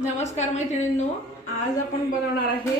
नमस्कार मैत्रिणींनो, आज आपण बनवणार आहे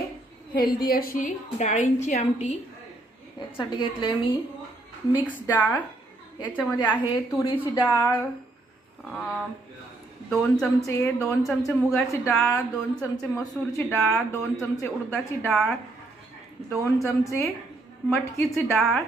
हेल्दी अशी डाळींची आमटी। यासाठी घेतले मी मिक्स डाळ। याच्यामध्ये आहे तुरीची डाळ, 2 चमचे मुगाची डाळ, 2 चमचे मसूरची डाळ, 2 चमचे उडदाची डाळ, 2 चमचे मटकीची डाळ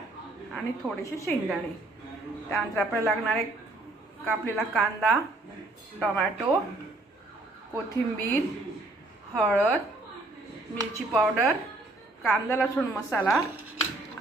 आणि थोडेसे शेंगदाणे। त्यानंतर आपल्याला लागणार आहे कापलेला कांदा, टोमॅटो, कोथिंबीर, हळद, मिरची पावडर, कांदा लसूण मसाला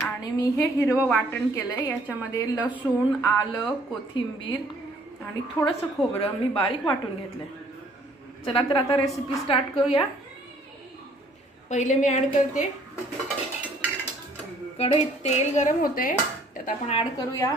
आणि मी हे हिरवं वाटण केलंय। याच्यामध्ये लसूण, आलं, कोथिंबीर आणि थोडंसं खोबरं मी बारीक वाटून घेतलंय। चला तर आता रेसिपी स्टार्ट करूया। पहिले मी ऍड करते कढईत तेल गरम होते, त्यात आपण ऍड करूया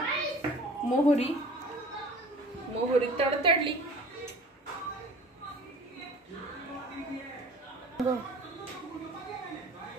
मोहरी। मोहरी तडतडली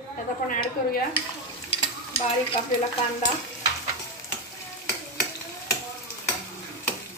त्यात आपण ऍड करूया बारीक कापलेला कांदा।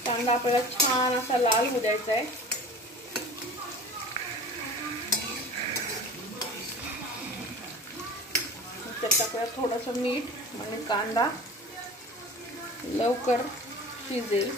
कांदा आपल्याला छान असा लाल होऊ द्यायचा आहे। त्यात टाकूया थोडंसं मीठ, म्हणजे कांदा लवकर शिजेल।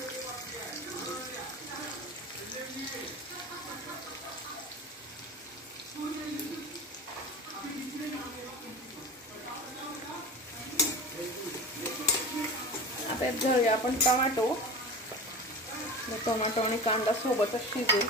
आता घालूया आपण टोमॅटो। टोमॅटो आणि कांदा सोबतच शिजेल।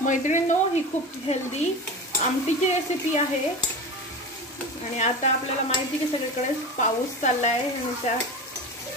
मैत्रिणींनो, ही खूप हेल्दी आमटीची रेसिपी आहे। आणि आता आपल्याला माहिती की सगळीकडे पाऊस चाललाय आणि त्या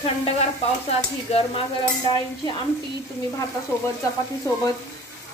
थंडगार पावसात ही गरमागरम डाळींची आमटी तुम्ही भातासोबत, चपातीसोबत,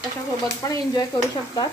कशासोबत पण एन्जॉय करू शकता।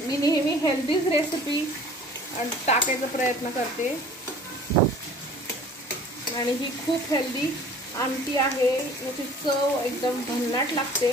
मी नेहमी हेल्दीच रेसिपी टाकायचा प्रयत्न करते आणि ही खूप हेल्दी आमटी आहे। याची चव एकदम भन्नाट लागते।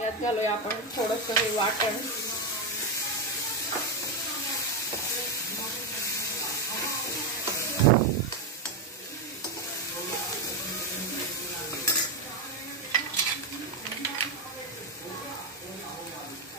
यात घालूया आपण थोडंसं हे वाटण।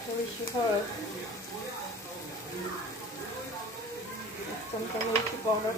थोडीशी हळद, 1 चमचा मिरची पावडर,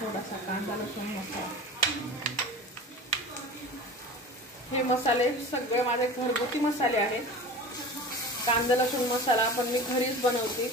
थोडासा कांदा लसूण मसाला। हे मसाले सगळे माझे घरगुती मसाले आहेत। कांदा लसूण मसाला पण मी घरीच बनवते।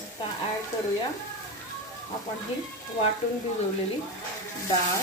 आता ऍड करूया आपण ही वाटून भिजवलेली डाळ।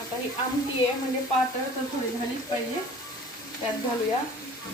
आता ही आमटी आहे म्हणजे पातळ तर थोडी झालीच पाहिजे। त्यात घालूया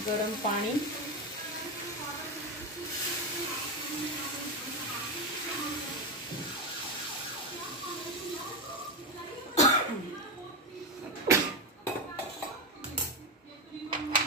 गरम पाणी।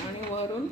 आणि वरून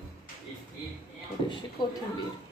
थोडीशी कोथिंबीर।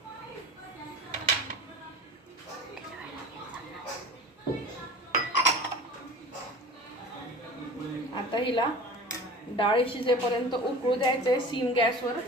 आता हिला डाळ शिजेपर्यंत उकळू द्यायचंय सिम गॅसवर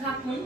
झाकून।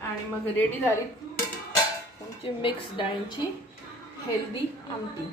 आणि मग रेडी झाली तुमची मिक्स डाळींची हेल्दी आमटी।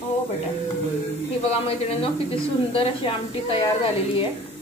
हो बेटा, ही बघा मैत्रिणींनो, किती सुंदर अशी आमटी तयार झालेली आहे।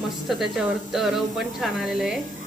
मस्त त्याच्यावर तरव पण छान आलेलं आहे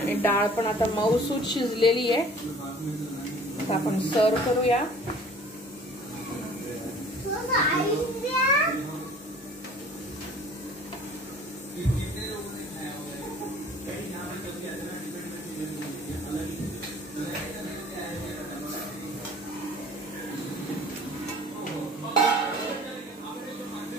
आणि डाळ पण आता मऊसूत शिजलेली आहे। आता आपण सर्व करूया।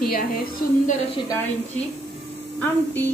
ही आहे सुंदर अशी डाळींची आमटी,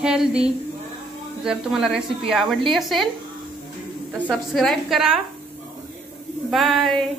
हेल्दी। जर तुम्हाला रेसिपी आवडली असेल तर सबस्क्राईब करा। बाय।